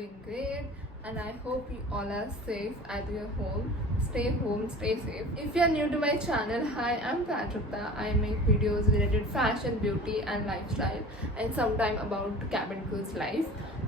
doing great, and I hope you all are safe at your home. Stay home, stay safe. If you are new to my channel, hi, I'm Prajakta. I make videos related fashion, beauty, and lifestyle, and sometime about cabin crew's life.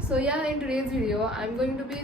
So yeah, in today's video, I'm going to be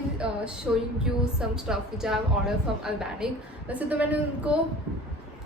showing you some stuff which I have ordered from Albanic. वैसे तो मैंने उनको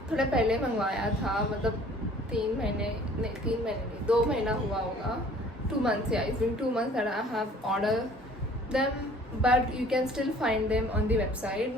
थोड़ा पहले मंगवाया था, मतलब 2 महीना हुआ होगा. 2 months, yeah, it's been 2 months that I have ordered them, but you can still find them on the website.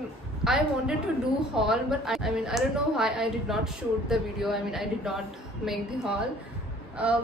I wanted to do haul, but I mean I don't know why I did not shoot the video. I mean I did not make the haul,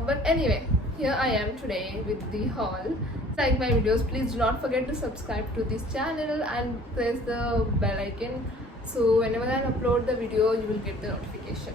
but anyway, here I am today with the haul. Like my videos, please do not forget to subscribe to this channel and press the bell icon, so whenever I upload the video you will get the notification.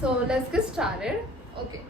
So let's get started. Okay,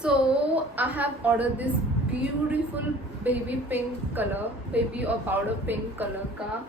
so I have ordered this beautiful baby pink color, baby or powder pink color का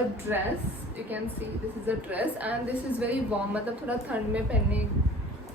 a dress. You can see this is a dress and this is very warm, मतलब थोड़ा ठंड में पहनने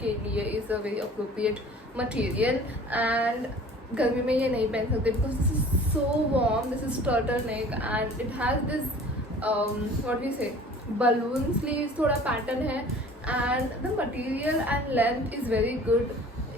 के लिए is a very appropriate material, and गर्मी में ये नहीं पहन सकते because this is so warm. This is turtleneck and it has this what do you say, balloon sleeves, थोड़ा pattern है, and the material and length is very good.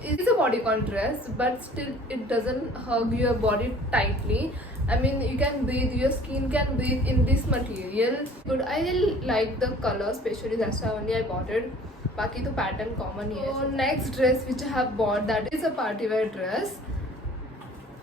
It is a bodycon dress, but still it doesn't hug your body tightly. I mean you can breathe, your skin can breathe in this material. Good, I really like the color, especially that's why only I bought it. बाकी तो pattern common ही है. So next dress which I have bought, that is a party wear dress.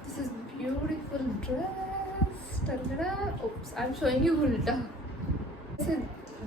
This is beautiful dress. Ta-da-da. Oops, I'm showing you ulta.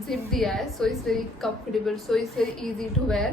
Zip दिया है, so it's very comfortable, so it's very easy to wear.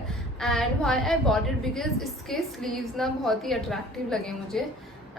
And why I bought it, because इसके sleeves ना बहुत ही attractive लगे मुझे.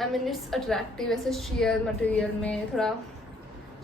I mean it's attractive, ऐसे sheer material में, थोड़ा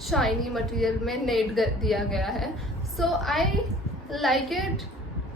shiny material में नेट दिया गया है, so I like it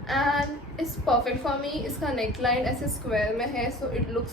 and it's perfect for me. इसका neckline ऐसे square में है, so it looks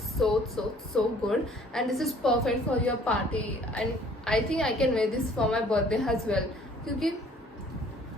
so good, and this is perfect for your party, and I think I can wear this for my birthday as well, क्योंकि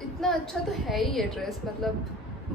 इतना अच्छा तो है ही ये ड्रेस, मतलब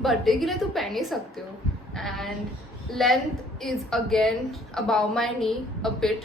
बर्थडे के लिए तो पहन ही सकते हो. And length is again about my knee a bit,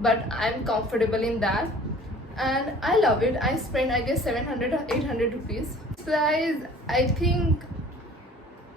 but I am comfortable in that and I love it. I spend I guess 700 or 800 rupees. Price I think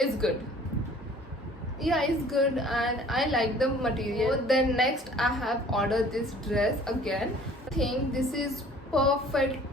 is good. Yeah, it's good and I like the material. Then next I have ordered this dress again. I think this is perfect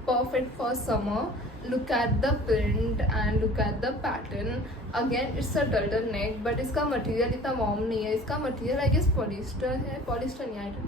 for summer. Look at the print and look at the pattern. Again it's a turtleneck, but इसका material इतना warm नहीं है. इसका material I guess polyester है, polyester नहीं है.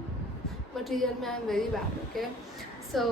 Material में I am very bad. Okay, so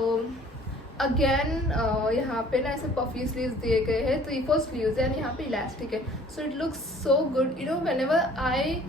again यहाँ पे ना ऐसे puffy sleeves दिए गए हैं, 3/4 sleeves है, and यहाँ पे elastic है, so it looks so good. You know, whenever I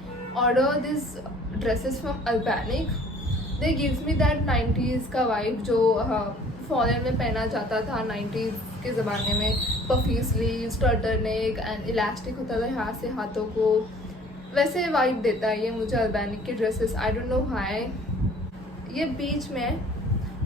order these dresses from Albanic, they gives me that 90s का vibe जो फॉरेन में पहना जाता था 90s के ज़माने में. Puffy sleeves, turtleneck and elastic होता था यहाँ से हाथों को, वैसे वाइब देता है ये मुझे अल्बानिक के dresses. I don't know why. ये बीच में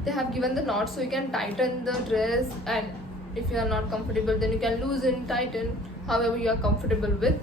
they have given the knot, so you can tighten the dress, and if you are not comfortable then you can loose in, tighten however you are comfortable with.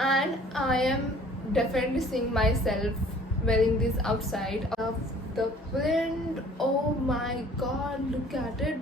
And I am definitely seeing myself wearing this outside. The print, oh my god, look at it.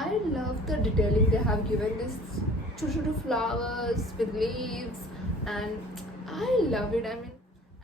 I love the detailing they have given, this choo flowers with leaves, and I love it. I mean,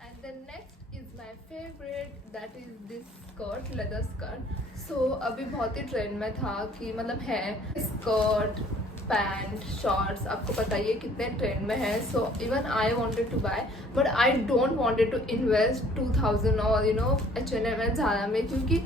and the next is my favorite, that is this skirt, leather skirt. So अभी बहुत ही ट्रेंड में था कि मतलब है skirt, pant, shorts, आपको पता ही है कितने ट्रेंड में है. So even I wanted to buy, but I don't wanted to invest 2000 और you know H&M and Zara में, क्योंकि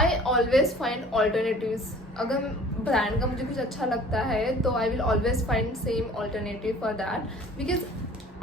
आई ऑलवेज फाइंड ऑल्टरनेटिव्स. अगर ब्रांड का मुझे कुछ अच्छा लगता है तो I will always find same alternative for that, because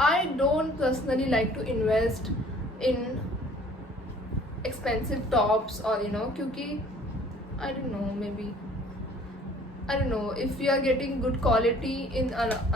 I don't personally like to invest in expensive tops और यू नो, क्योंकि I don't know, maybe I don't know, if you are getting good quality in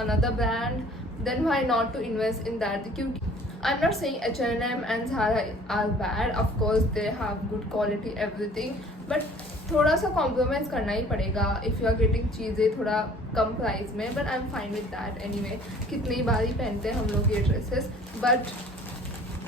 another brand, then why not to invest in that? क्योंकि I'm not saying H&M and Zara are bad, of course they have good quality everything, but थोड़ा सा compromise करना ही पड़ेगा if you are getting चीज़ें थोड़ा कम प्राइस में. but I'm fine with that anyway. कितनी बार ही पहनते हैं हम लोग ये ड्रेसेस, but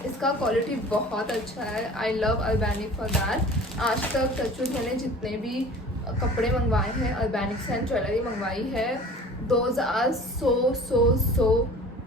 इसका क्वालिटी बहुत अच्छा है. I love Urbanic for that. आज तक सचमुच मैंने जितने भी कपड़े मंगवाए हैं अर्बैनिक से एंड ज्वेलरी मंगवाई है, those are so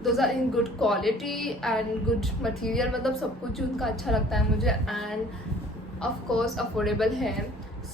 those are in good quality and good material. मतलब सब कुछ उनका अच्छा लगता है मुझे एंड ऑफ कोर्स अफोर्डेबल है.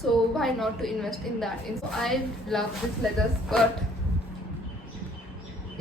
So why not to invest in that. I love this leather skirt.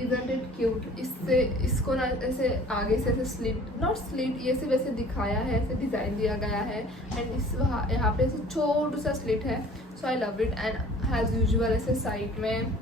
Isn't it cute? इससे इसको ना ऐसे आगे से ऐसे स्लिट, नॉट स्लिट, ये सिर्फ ऐसे दिखाया है, ऐसे डिज़ाइन दिया गया है एंड इस यहाँ पे ऐसे छोटू सा स्लिट है. So I love it. And as usual ऐसे साइड में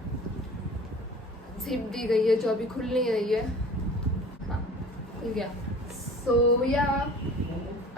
जिप दी गई है जो अभी खुल नहीं रही है. हाँ, खुल गया. सो yeah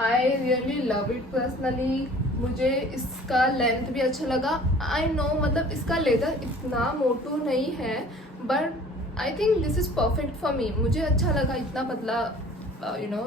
I really love it personally. मुझे इसका लेंथ भी अच्छा लगा. आई नो मतलब इसका लेदर इतना मोटू नहीं है but I think this is perfect for me. मुझे अच्छा लगा इतना पतला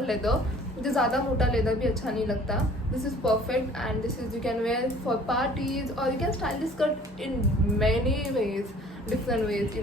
लेदर. मुझे ज़्यादा मोटा लेदर भी अच्छा नहीं लगता. This is perfect and this is you can wear for parties और you can style this skirt in many ways, different ways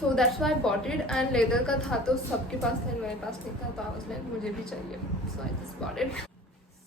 so that's why I bought it. And leather का था तो सबके पास है, मेरे पास नहीं था तो उसने मुझे भी चाहिए. So I just bought it.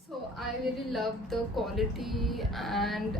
So I really love the quality and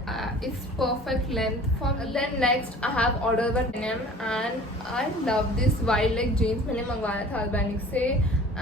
it's perfect length for me. Then next I have ordered one denim and I love this wide leg jeans. मैंने मंगवाया था Albanic से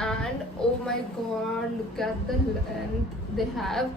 and oh my god, look at the length they have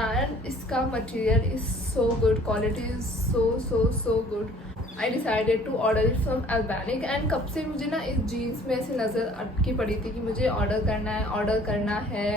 and इसका material is so good, quality is so good. I decided to order it from Albanic and कब से मुझे ना इस जीन्स में ऐसे नज़र अटकी पड़ी थी कि मुझे ऑर्डर करना है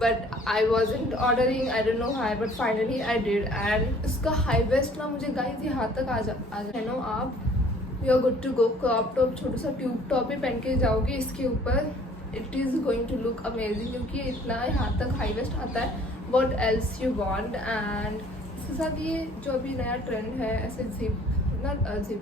but I wasn't ordering. I don't know why but finally I did. And इसका हाई वेस्ट ना मुझे गाइस यहाँ तक आ जाए नो. आप you are good to go. Crop top छोटा सा ट्यूब टॉप भी पहन के जाओगे इसके ऊपर, it is going to look amazing क्योंकि इतना यहाँ तक हाई वेस्ट आता है. What else you want. And इसके साथ ये जो अभी नया ट्रेंड है ऐसे जिप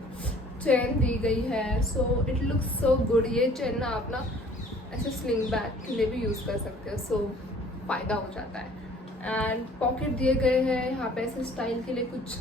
चेन दी गई है. So it looks so good. ये चेन ना आप ना ऐसे स्लिंग बैग के लिए भी यूज़ कर सकते हो. सो फ़ायदा हो जाता है. एंड पॉकेट दिए गए हैं यहाँ पे ऐसे स्टाइल के लिए कुछ.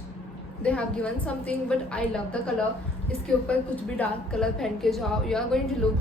They have given something but I love the colour. इसके ऊपर कुछ भी डार्क कलर पहन के जाओ, you are going to look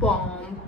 bomb.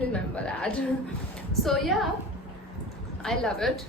Remember that. So yeah I love it.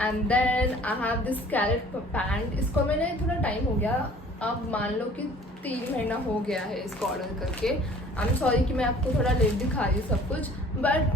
And then I have this carrot pant. इसको मैंने थोड़ा टाइम हो गया, अब मान लो कि 3 महीना हो गया है इसको ऑर्डर करके. आई एम सॉरी कि मैं आपको थोड़ा लेट दिखा रही हूँ सब कुछ but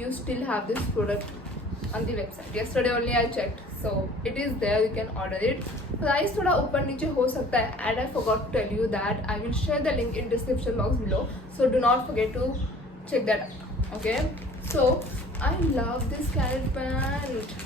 you still have this product on the website. Yesterday only I checked, so it is there. You can order it. Price थोड़ा ऊपर नीचे हो सकता है and I forgot to tell you that I will share the link in description box below, so do not forget to check that out. Okay, so I love this carrot pant.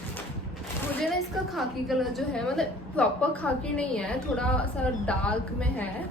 मुझे ना इसका खाकी कलर जो है मतलब प्रॉपर खाकी नहीं है, थोड़ा सा डार्क में है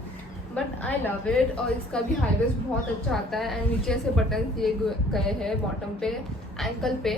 बट आई लव इट. और इसका भी हाई वेस्ट बहुत अच्छा आता है एंड नीचे से बटन दिए गए हैं बॉटम पे, एंकल पे.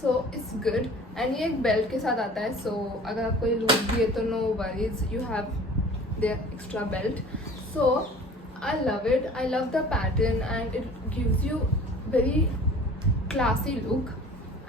So it's good. एंड ये एक बेल्ट के साथ आता है. सो अगर आपको ये लूज दिए तो no worries, you have there extra belt. So I love it. I love the pattern and it gives you very classy look.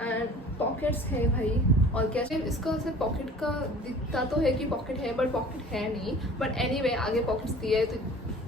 And pockets है भाई और क्या. इसका वैसे पॉकेट का दिखता तो है कि पॉकेट है बट पॉकेट है नहीं. बट एनीवे आगे पॉकेट्स दिए है तो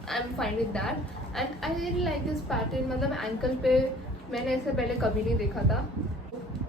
I am fine with that. And I really like this pattern. मतलब एंकल पे मैंने ऐसे पहले कभी नहीं देखा था.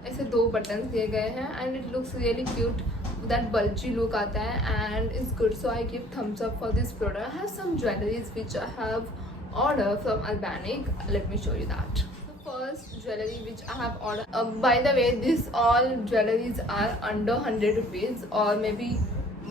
ऐसे 2 बटन्स दिए गए हैं and it looks really cute. That bulgy look आता है and it's good. So I give thumbs up for this product. I have some jewelleries which I have ordered from Albanic. Let me show you that. First jewelry which I have ordered. By the way, this all jewelries are under 100 rupees or maybe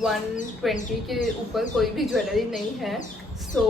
120 के ऊपर कोई भी ज्वेलरी नहीं है. So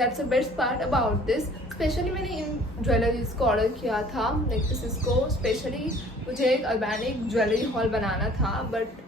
that's the best part about this. Specially मैंने इन ज्वेलरीज को ऑर्डर किया था. लाइक इसको स्पेशली मुझे एक अर्बैनिक ज्वेलरी हॉल बनाना था but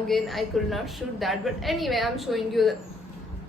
again I could not shoot that. But anyway I am showing you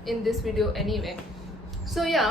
in this video anyway. So yeah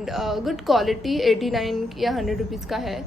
good quality. 89 या 100 रुपीज़ का है.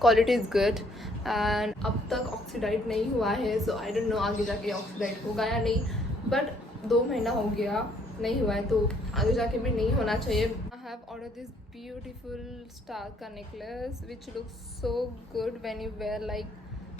क्वालिटी इज़ गुड एंड अब तक ऑक्सीडाइड नहीं हुआ है. सो आई डोंट नो आगे जाके ऑक्सीडाइड होगा या नहीं बट 2 महीना हो गया नहीं हुआ है तो आगे जाके भी नहीं होना चाहिए. I have order this beautiful star का necklace which looks so good when you wear like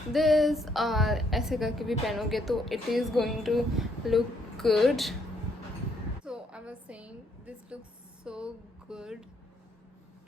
this. और ऐसे करके भी पहनोगे तो it is going to look good. So I was saying this looks so good.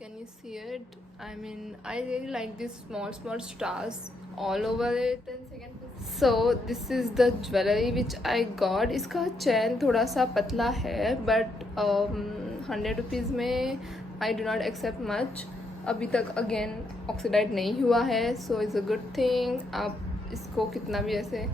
Can you see it? I mean, I really like these small stars all over it. 10 seconds. So this is the jewelry which I got. इसका चैन थोड़ा सा पतला है, but 100 रुपीज़ में I do not accept much. अभी तक again oxidised नहीं हुआ है, so it's a good thing. आप इसको कितना भी ऐसे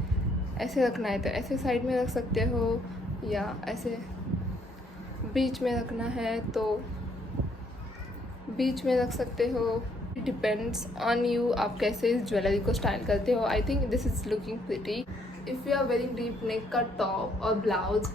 ऐसे रखना है तो ऐसे साइड में रख सकते हो, या ऐसे बीच में रखना है तो बीच में रख सकते हो. डिपेंड्स ऑन यू, आप कैसे इस ज्वेलरी को स्टाइल करते हो. I think this is looking pretty. If you are wearing deep neck का टॉप और blouse,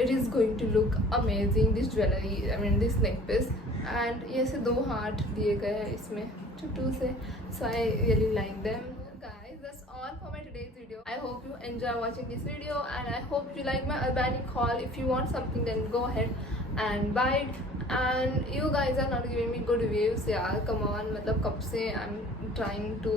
it is going to look amazing this jewellery, I mean this neck piece. And ये से 2 हार्ट दिए गए हैं इसमें टू से, so I really like them. Guys, that's all for my today's video. I hope you enjoy watching this video and I hope you like my Urbanic haul. If you want something, then go ahead and buy it. And you guys are not giving me good reviews. Yeah, come on. मतलब कब से I'm trying to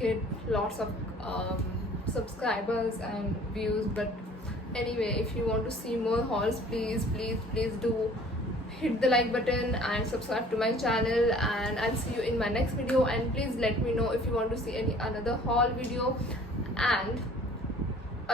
get lots of subscribers and views, but anyway, if you want to see more hauls, please do hit the like button and subscribe to my channel, and I'll see you in my next video. And please let me know if you want to see any another haul video. And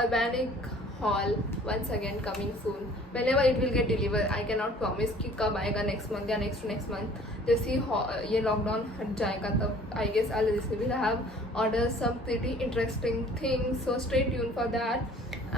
Urbanic haul once again coming soon. Whenever it will get delivered, I cannot promise कि कब आएगा, next month या next to next month. जैसे ये लॉकडाउन हट जाएगा तब I guess I'll have ordered some pretty interesting things, so stay tuned for that.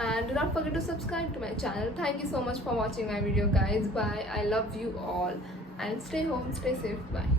And do not forget to subscribe to my channel. Thank you so much for watching my video, guys. Bye. I love you all and stay home, stay safe. Bye.